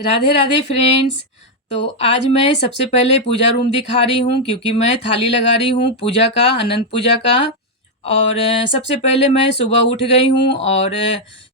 Radhe Radhe friends. तो आज मैं सबसे पहले पूजा रूम दिखा रही हूँ क्योंकि मैं थाली लगा रही हूँ पूजा का, अनंत पूजा का। और सबसे पहले मैं सुबह उठ गई हूँ और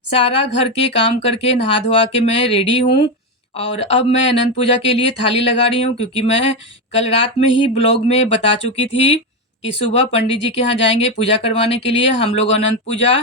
सारा घर के काम करके नहा धोआ के मैं रेडी हूँ। और अब मैं अनंत पूजा के लिए थाली लगा रही हूँ क्योंकि मैं कल रात में ही ब्लॉग में बता चुकी थी कि सुबह पंडित जी के यहाँ जाएंगे पूजा करवाने के लिए। हम लोग अनंत पूजा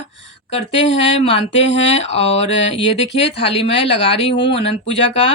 करते हैं, मानते हैं। और ये देखिए थाली मैं लगा रही हूँ अनंत पूजा का।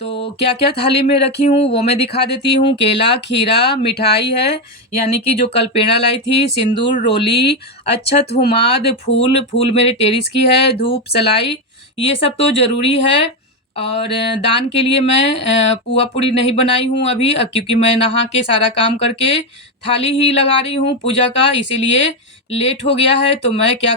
तो क्या-क्या थाली में रखी हूँ वो मैं दिखा देती हूँ। केला, खीरा, मिठाई है, यानी कि जो कल पेड़ा लाई थी, सिंदूर, रोली, अक्षत, हुमाद, फूल, फूल मेरे टेरिस की है, धूप, सलाई, ये सब तो ज़रूरी है। और दान के लिए मैं पुआ-पूड़ी नहीं बनाई हूँ अभी, क्योंकि मैं नहा के सारा काम करके थाली ही लगा रही हूँ पूजा का, इसीलिए लेट हो गया है। तो मैं क्या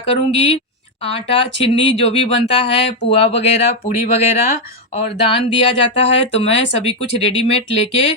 करूँगी, आटा, छिन्नी जो भी बनता है, पुआ वगैरह, पूड़ी वगैरह और दान दिया जाता है, तो मैं सभी कुछ रेडीमेड लेके,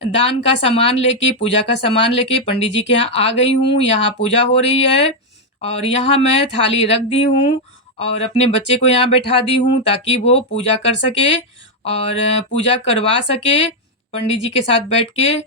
दान का सामान लेके, पूजा का सामान लेके पंडित जी के यहाँ आ गई हूँ। यहाँ पूजा हो रही है और यहाँ मैं थाली रख दी हूँ और अपने बच्चे को यहाँ बैठा दी हूँ ताकि वो पूजा कर सके और पूजा करवा सके पंडित जी के साथ बैठ के।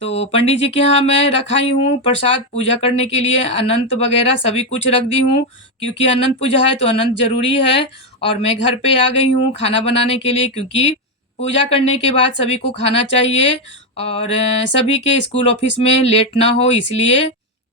तो पंडित जी के यहाँ मैं रखाई हूँ प्रसाद पूजा करने के लिए, अनंत वगैरह सभी कुछ रख दी हूँ क्योंकि अनंत पूजा है तो अनंत ज़रूरी है। और मैं घर पे आ गई हूँ खाना बनाने के लिए क्योंकि पूजा करने के बाद सभी को खाना चाहिए और सभी के स्कूल ऑफिस में लेट ना हो इसलिए।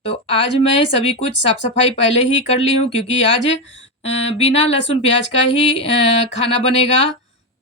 तो आज मैं सभी कुछ साफ-सफाई पहले ही कर ली हूँ क्योंकि आज बिना लहसुन प्याज का ही खाना बनेगा।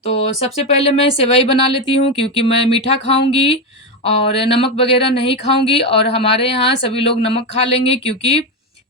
तो सबसे पहले मैं सेवई बना लेती हूँ क्योंकि मैं मीठा खाऊँगी और नमक वगैरह नहीं खाऊँगी और हमारे यहाँ सभी लोग नमक खा लेंगे क्योंकि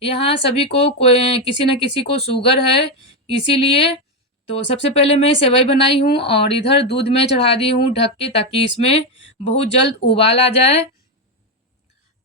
यहाँ सभी को कोई किसी न किसी को शुगर है, इसीलिए। तो सबसे पहले मैं सेवई बनाई हूँ और इधर दूध में चढ़ा दी हूँ ढक के ताकि इसमें बहुत जल्द उबाल आ जाए।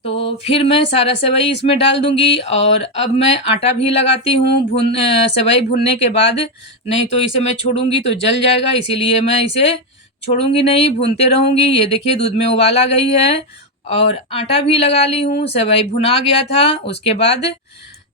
तो फिर मैं सारा सेवई इसमें डाल दूँगी और अब मैं आटा भी लगाती हूँ सेवई भूनने के बाद, नहीं तो इसे मैं छोड़ूँगी तो जल जाएगा, इसीलिए मैं इसे छोड़ूँगी नहीं, भूनते रहूँगी। ये देखिए दूध में उबाल आ गई है और आटा भी लगा ली हूँ, सेवई भुना गया था उसके बाद।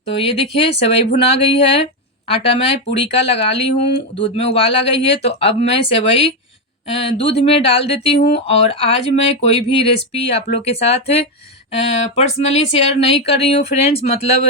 तो ये देखिए सेवई भुना गई है, आटा मैं पूड़ी का लगा ली हूँ, दूध में उबाल आ गई है। तो अब मैं सेवई दूध में डाल देती हूँ और आज मैं कोई भी रेसिपी आप लोग के साथ पर्सनली शेयर नहीं कर रही हूँ फ्रेंड्स, मतलब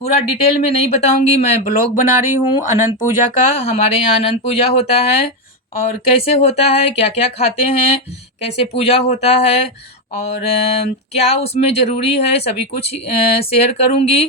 पूरा डिटेल में नहीं बताऊँगी। मैं ब्लॉग बना रही हूँ अनंत पूजा का, हमारे यहाँ अनंत पूजा होता है और कैसे होता है, क्या-क्या खाते हैं, कैसे पूजा होता है और क्या उसमें ज़रूरी है, सभी कुछ शेयर करूँगी।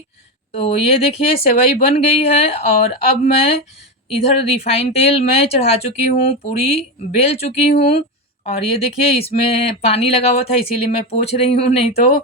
तो ये देखिए सेवई बन गई है और अब मैं इधर रिफाइन तेल मैं चढ़ा चुकी हूँ, पूड़ी बेल चुकी हूँ और ये देखिए इसमें पानी लगा हुआ था इसीलिए मैं पोंछ रही हूँ, नहीं तो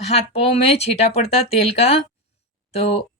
हाथ-पाँव में छींटा पड़ता तेल का। तो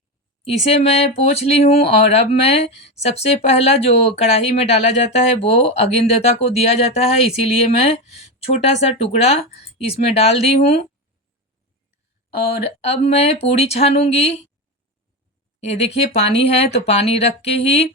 इसे मैं पोंछ ली हूँ और अब मैं सबसे पहला जो कढ़ाई में डाला जाता है वो अग्नि देवता को दिया जाता है, इसीलिए मैं छोटा-सा टुकड़ा इसमें डाल दी हूँ और अब मैं पूड़ी छानूँगी। ये देखिए पानी है तो पानी रख के ही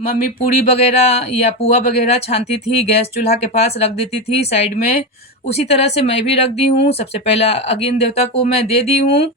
मम्मी पूड़ी वगैरह या पुआ वगैरह छानती थी, गैस चूल्हा के पास रख देती थी साइड में। उसी तरह से मैं भी रख दी हूँ, सबसे पहला अग्नि देवता को मैं दे दी हूँ।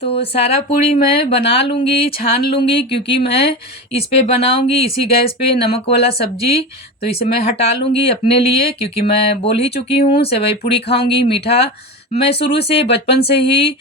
तो सारा पूड़ी मैं बना लूँगी, छान लूँगी क्योंकि मैं इस पे बनाऊँगी इसी गैस पे नमक वाला सब्ज़ी, तो इसे मैं हटा लूँगी अपने लिए क्योंकि मैं बोल ही चुकी हूँ सेवई पूड़ी खाऊँगी, मीठा मैं शुरू से बचपन से ही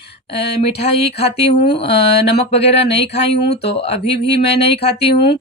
मीठा ही खाती हूँ, नमक वगैरह नहीं खाई हूँ, तो अभी भी मैं नहीं खाती हूँ।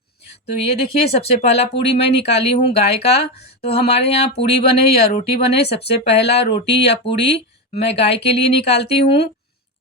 तो ये देखिए सबसे पहला पूड़ी मैं निकाली हूँ गाय का, तो हमारे यहाँ पूड़ी बने या रोटी बने, सबसे पहला रोटी या पूड़ी मैं गाय के लिए निकालती हूँ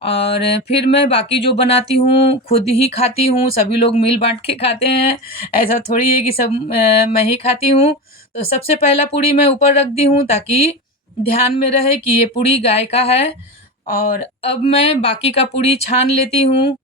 और फिर मैं बाकी जो बनाती हूँ खुद ही खाती हूँ, सभी लोग मिल-बाँट के खाते हैं, ऐसा थोड़ी है कि सब मैं ही खाती हूँ। तो सबसे पहला पूड़ी मैं ऊपर रख दी हूँ ताकि ध्यान में रहे कि ये पूड़ी गाय का है और अब मैं बाकी का पूड़ी छान लेती हूँ।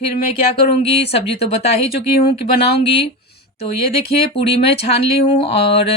फिर मैं क्या करूँगी, सब्ज़ी तो बता ही चुकी हूँ कि बनाऊँगी। तो ये देखिए पूड़ी मैं छान ली हूँ और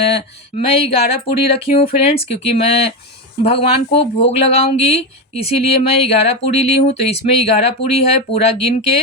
मैं 11 पूड़ी रखी हूँ फ्रेंड्स क्योंकि मैं भगवान को भोग लगाऊँगी, इसीलिए मैं 11 पूड़ी ली हूँ। तो इसमें 11 पूड़ी है पूरा गिन के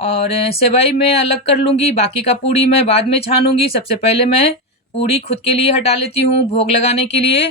और सेवई मैं अलग कर लूँगी, बाकी का पूड़ी मैं बाद में छानूँगी। सबसे पहले मैं पूड़ी खुद के लिए हटा लेती हूँ भोग लगाने के लिए।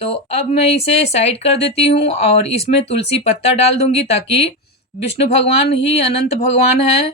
तो अब मैं इसे साइड कर देती हूँ और इसमें तुलसी पत्ता डाल दूँगी ताकि विष्णु भगवान ही अनंत भगवान हैं,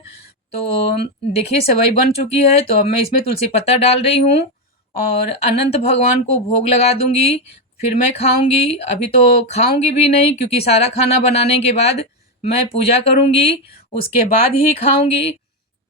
तो देखिए सेवई बन चुकी है, तो अब मैं इसमें तुलसी पत्ता डाल रही हूँ और अनंत भगवान को भोग लगा दूँगी, फिर मैं खाऊँगी। अभी तो खाऊँगी भी नहीं क्योंकि सारा खाना बनाने के बाद मैं पूजा करूँगी, उसके बाद ही खाऊँगी।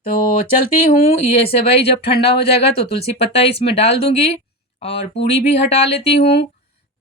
तो चलती हूँ, ये सेवई जब ठंडा हो जाएगा तो तुलसी पत्ता इसमें डाल दूँगी और पूड़ी भी हटा लेती हूँ।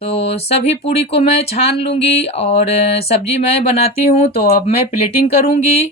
तो सभी पूड़ी को मैं छान लूँगी और सब्ज़ी मैं बनाती हूँ, तो अब मैं प्लेटिंग करूँगी।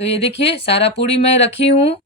तो ये देखिए सारा पूड़ी मैं रखी हूँ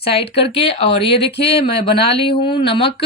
साइड करके और ये देखिए मैं बना ली हूँ नमक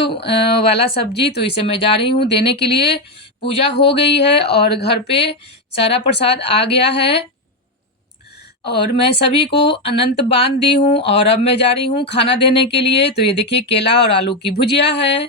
वाला सब्जी, तो इसे मैं जा रही हूँ देने के लिए। पूजा हो गई है और घर पे सारा प्रसाद आ गया है और मैं सभी को अनंत बाँध दी हूँ और अब मैं जा रही हूँ खाना देने के लिए। तो ये देखिए केला और आलू की भुजिया है।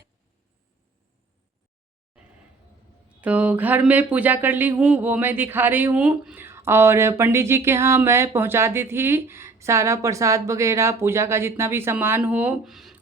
तो घर में पूजा कर ली हूँ, वो मैं दिखा रही हूँ और पंडित जी के यहाँ मैं पहुँचा दी थी सारा प्रसाद वगैरह, पूजा का जितना भी सामान हो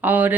और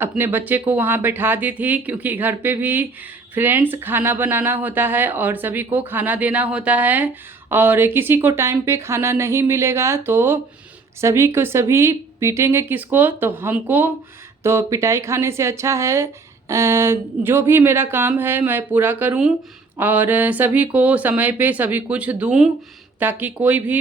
अपने बच्चे को वहाँ बैठा दी थी क्योंकि घर पे भी फ्रेंड्स खाना बनाना होता है और सभी को खाना देना होता है और किसी को टाइम पे खाना नहीं मिलेगा तो सभी को सभी पीटेंगे किसको, तो हमको। तो पिटाई खाने से अच्छा है जो भी मेरा काम है मैं पूरा करूं और सभी को समय पे सभी कुछ दूं ताकि कोई भी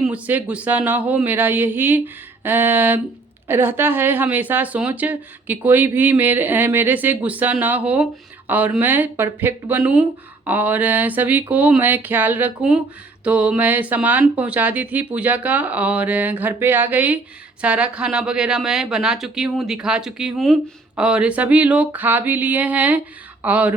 मुझसे गुस्सा ना हो। मेरा यही रहता है हमेशा सोच कि कोई भी मेरे से गुस्सा ना हो और मैं परफेक्ट बनूं और सभी को मैं ख्याल रखूं। तो मैं सामान पहुंचा दी थी पूजा का और घर पे आ गई। सारा खाना वगैरह मैं बना चुकी हूँ, दिखा चुकी हूँ और सभी लोग खा भी लिए हैं और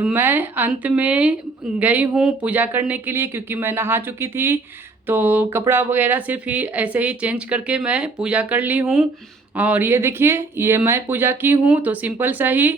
मैं अंत में गई हूँ पूजा करने के लिए क्योंकि मैं नहा चुकी थी। तो कपड़ा वगैरह सिर्फ ही ऐसे ही चेंज करके मैं पूजा कर ली हूँ और ये देखिए ये मैं पूजा की हूँ तो सिंपल सा ही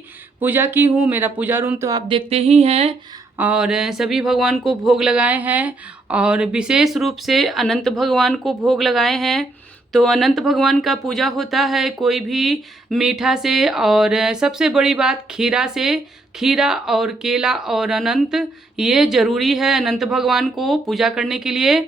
पूजा की हूँ। मेरा पूजा रूम तो आप देखते ही हैं और सभी भगवान को भोग लगाए हैं और विशेष रूप से अनंत भगवान को भोग लगाए हैं। तो अनंत भगवान का पूजा होता है कोई भी मीठा से और सबसे बड़ी बात खीरा से। खीरा और केला और अनंत ये ज़रूरी है अनंत भगवान को पूजा करने के लिए।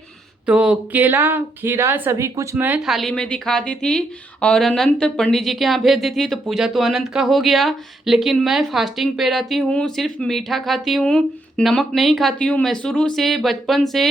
तो केला खीरा सभी कुछ मैं थाली में दिखा दी थी और अनंत पंडित जी के यहाँ भेज दी थी। तो पूजा तो अनंत का हो गया लेकिन मैं फास्टिंग पे रहती हूँ, सिर्फ मीठा खाती हूँ, नमक नहीं खाती हूँ। मैं शुरू से बचपन से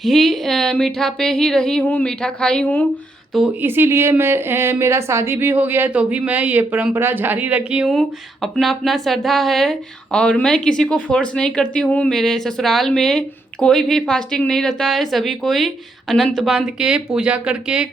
ही मीठा पे ही रही हूँ, मीठा खाई हूँ। तो इसीलिए मेरा शादी भी हो गया है तो भी मैं ये परंपरा जारी रखी हूँ। अपना अपना श्रद्धा है और मैं किसी को फोर्स नहीं करती हूँ। मेरे ससुराल में कोई भी फास्टिंग नहीं रहता है, सभी कोई अनंत बांध के पूजा करके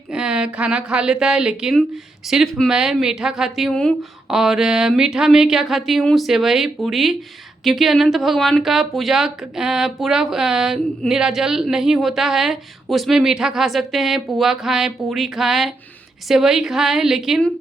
खाना खा लेता है लेकिन सिर्फ मैं मीठा खाती हूँ। और मीठा में क्या खाती हूँ, सेवई पूड़ी, क्योंकि अनंत भगवान का पूजा पूरा निराजल नहीं होता है, उसमें मीठा खा सकते हैं, पुआ खाएं, पूड़ी खाएं, सेवई खाएं, लेकिन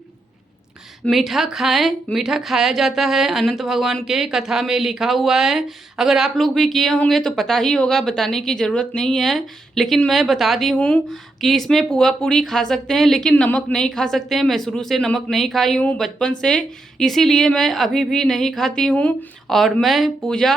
मीठा खाएं। मीठा खाया जाता है, अनंत भगवान के कथा में लिखा हुआ है। अगर आप लोग भी किए होंगे तो पता ही होगा, बताने की ज़रूरत नहीं है, लेकिन मैं बता दी हूँ कि इसमें पुआ पूड़ी खा सकते हैं लेकिन नमक नहीं खा सकते हैं। मैं शुरू से नमक नहीं खाई हूँ बचपन से, इसीलिए मैं अभी भी नहीं खाती हूँ और मैं पूजा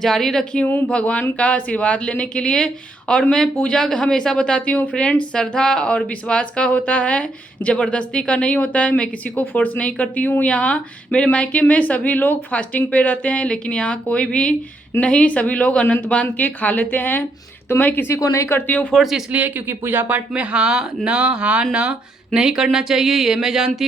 जारी रखी हूँ भगवान का आशीर्वाद लेने के लिए। और मैं पूजा हमेशा बताती हूँ फ्रेंड्स, श्रद्धा और विश्वास का होता है, ज़बरदस्ती का नहीं होता है। मैं किसी को फोर्स नहीं करती हूँ। यहाँ मेरे मायके में सभी लोग फास्टिंग पे रहते हैं लेकिन यहाँ कोई भी नहीं, सभी लोग अनंत बांध के खा लेते हैं। तो मैं किसी को नहीं करती हूँ फोर्स, इसलिए क्योंकि पूजा पाठ में हाँ न नहीं करना चाहिए, ये मैं जानती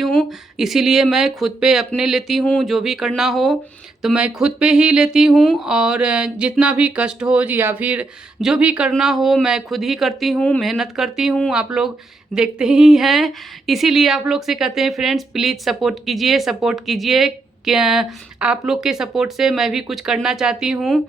हूँ। इसीलिए मैं खुद पे अपने लेती हूँ, जो भी करना हो तो मैं खुद पे ही लेती हूँ और जितना भी कष्ट हो या फिर जो भी करना हो मैं खुद ही करती हूँ, मेहनत करती हूँ। आप लोग देखते ही हैं, इसीलिए आप लोग से कहते हैं फ्रेंड्स प्लीज़ सपोर्ट कीजिए, सपोर्ट कीजिए। क्या आप लोग के सपोर्ट से मैं भी कुछ करना चाहती हूँ,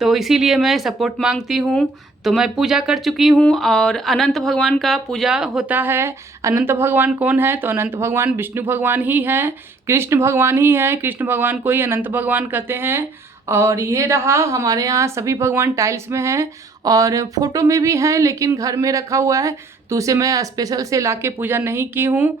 तो इसीलिए मैं सपोर्ट मांगती हूँ। तो मैं पूजा कर चुकी हूँ और अनंत भगवान का पूजा होता है। अनंत भगवान कौन है, तो अनंत भगवान विष्णु भगवान ही हैं, कृष्ण भगवान ही हैं, कृष्ण भगवान को ही अनंत भगवान कहते हैं। और ये रहा हमारे यहाँ सभी भगवान टाइल्स में हैं और फोटो में भी हैं लेकिन घर में रखा हुआ है तो उसे मैं स्पेशल से लाके पूजा नहीं की हूँ।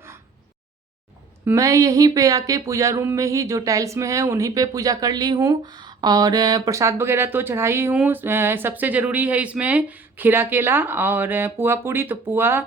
मैं यहीं पे आके पूजा रूम में ही जो टाइल्स में है उन्हीं पे पूजा कर ली हूँ। और प्रसाद वगैरह तो चढ़ाई हूँ। सबसे ज़रूरी है इसमें खीरा केला और पुआ पूड़ी। तो पुआ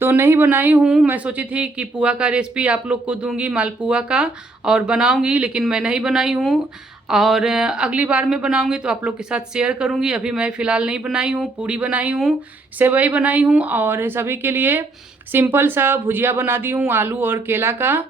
तो नहीं बनाई हूँ, मैं सोची थी कि पुआ का रेसिपी आप लोग को दूंगी, मालपुआ का, और बनाऊंगी, लेकिन मैं नहीं बनाई हूँ। और अगली बार मैं बनाऊंगी तो आप लोग के साथ शेयर करूंगी। अभी मैं फ़िलहाल नहीं बनाई हूँ। पूड़ी बनाई हूँ, सेवई बनाई हूँ, और सभी के लिए सिंपल सा भुजिया बना दी हूँ आलू और केला का।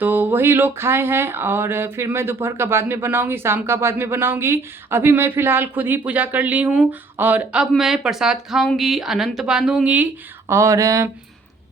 तो वही लोग खाए हैं, और फिर मैं दोपहर का बाद में बनाऊंगी, शाम का बाद में बनाऊंगी। अभी मैं फ़िलहाल खुद ही पूजा कर ली हूँ, और अब मैं प्रसाद खाऊंगी, अनंत बांधूंगी, और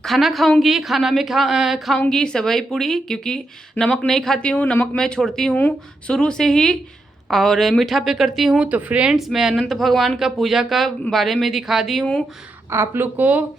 खाना खाऊंगी। खाना में खाऊंगी सेवई पूड़ी, क्योंकि नमक नहीं खाती हूँ, नमक मैं छोड़ती हूँ शुरू से ही, और मीठा पे करती हूँ। तो फ्रेंड्स, मैं अनंत भगवान का पूजा का बारे में दिखा दी हूँ। आप लोग को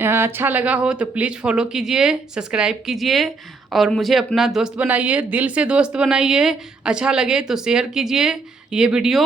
अच्छा लगा हो तो प्लीज़ फॉलो कीजिए, सब्सक्राइब कीजिए, और मुझे अपना दोस्त बनाइए, दिल से दोस्त बनाइए। अच्छा लगे तो शेयर कीजिए ये वीडियो,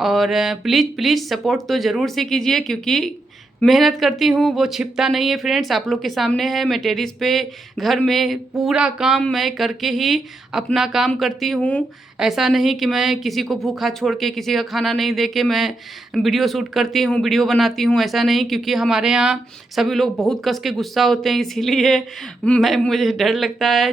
और प्लीज़ प्लीज़ सपोर्ट तो ज़रूर से कीजिए, क्योंकि मेहनत करती हूँ वो छिपता नहीं है फ्रेंड्स। आप लोग के सामने है, मैं टेरिस पे घर में पूरा काम मैं करके ही अपना काम करती हूँ। ऐसा नहीं कि मैं किसी को भूखा छोड़ के, किसी का खाना नहीं दे के मैं वीडियो शूट करती हूँ, वीडियो बनाती हूँ, ऐसा नहीं। क्योंकि हमारे यहाँ सभी लोग बहुत कस के गुस्सा होते हैं, इसीलिए मुझे डर लगता है।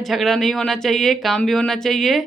झगड़ा नहीं होना चाहिए, काम भी होना चाहिए।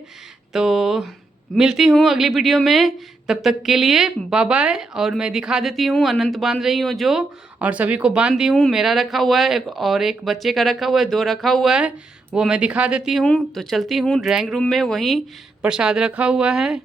तो मिलती हूँ अगली वीडियो में, तब तक के लिए बाय बाय। और मैं दिखा देती हूँ अनंत बांध रही हूँ जो, और सभी को बांध दी हूँ। मेरा रखा हुआ है और एक बच्चे का रखा हुआ है, 2 रखा हुआ है, वो मैं दिखा देती हूँ। तो चलती हूँ ड्राइंग रूम में, वहीं प्रसाद रखा हुआ है।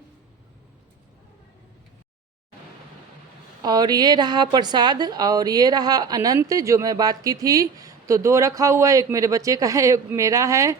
और ये रहा प्रसाद, और ये रहा अनंत जो मैं बात की थी। तो 2 रखा हुआ है, एक मेरे बच्चे का है, एक मेरा है।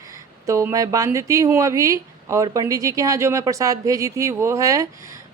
तो मैं बांध देती हूँ अभी। और पंडित जी के यहाँ जो मैं प्रसाद भेजी थी वो है।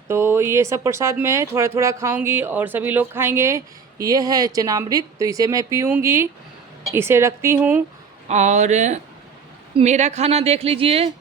तो ये सब प्रसाद मैं थोड़ा थोड़ा खाऊंगी, और सभी लोग खाएंगे। ये है चनामृत, तो इसे मैं पीऊँगी, इसे रखती हूँ। और मेरा खाना देख लीजिए,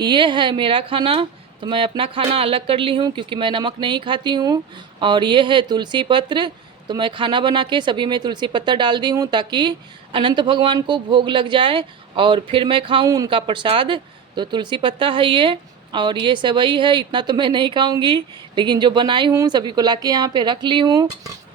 ये है मेरा खाना। तो मैं अपना खाना अलग कर ली हूँ, क्योंकि मैं नमक नहीं खाती हूँ। और ये है तुलसी पत्र, तो मैं खाना बना के सभी में तुलसी पत्ता डाल दी हूँ, ताकि अनंत भगवान को भोग लग जाए और फिर मैं खाऊँ उनका प्रसाद। तो तुलसी पत्ता है ये, और ये सेवई है। इतना तो मैं नहीं खाऊंगी, लेकिन जो बनाई हूँ सभी को लाके यहाँ पे रख ली हूँ।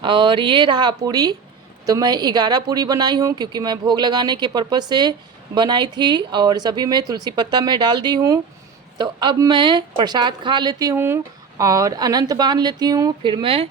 और ये रहा पूड़ी, तो मैं 11 पूड़ी बनाई हूँ, क्योंकि मैं भोग लगाने के पर्पज़ से बनाई थी, और सभी में तुलसी पत्ता मैं डाल दी हूँ। तो अब मैं प्रसाद खा लेती हूँ और अनंत बांध लेती हूँ। फिर मैं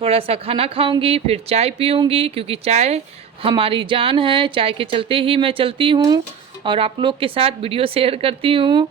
थोड़ा सा खाना खाऊंगी, फिर चाय पीऊँगी, क्योंकि चाय हमारी जान है। चाय के चलते ही मैं चलती हूँ, और आप लोग के साथ वीडियो शेयर करती हूँ।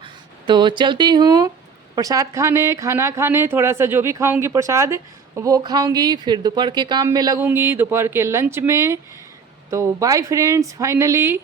तो चलती हूँ प्रसाद खाने, खाना खाने, थोड़ा सा जो भी खाऊंगी प्रसाद वो खाऊंगी। फिर दोपहर के काम में लगूंगी, दोपहर के लंच में। तो बाय फ्रेंड्स, फाइनली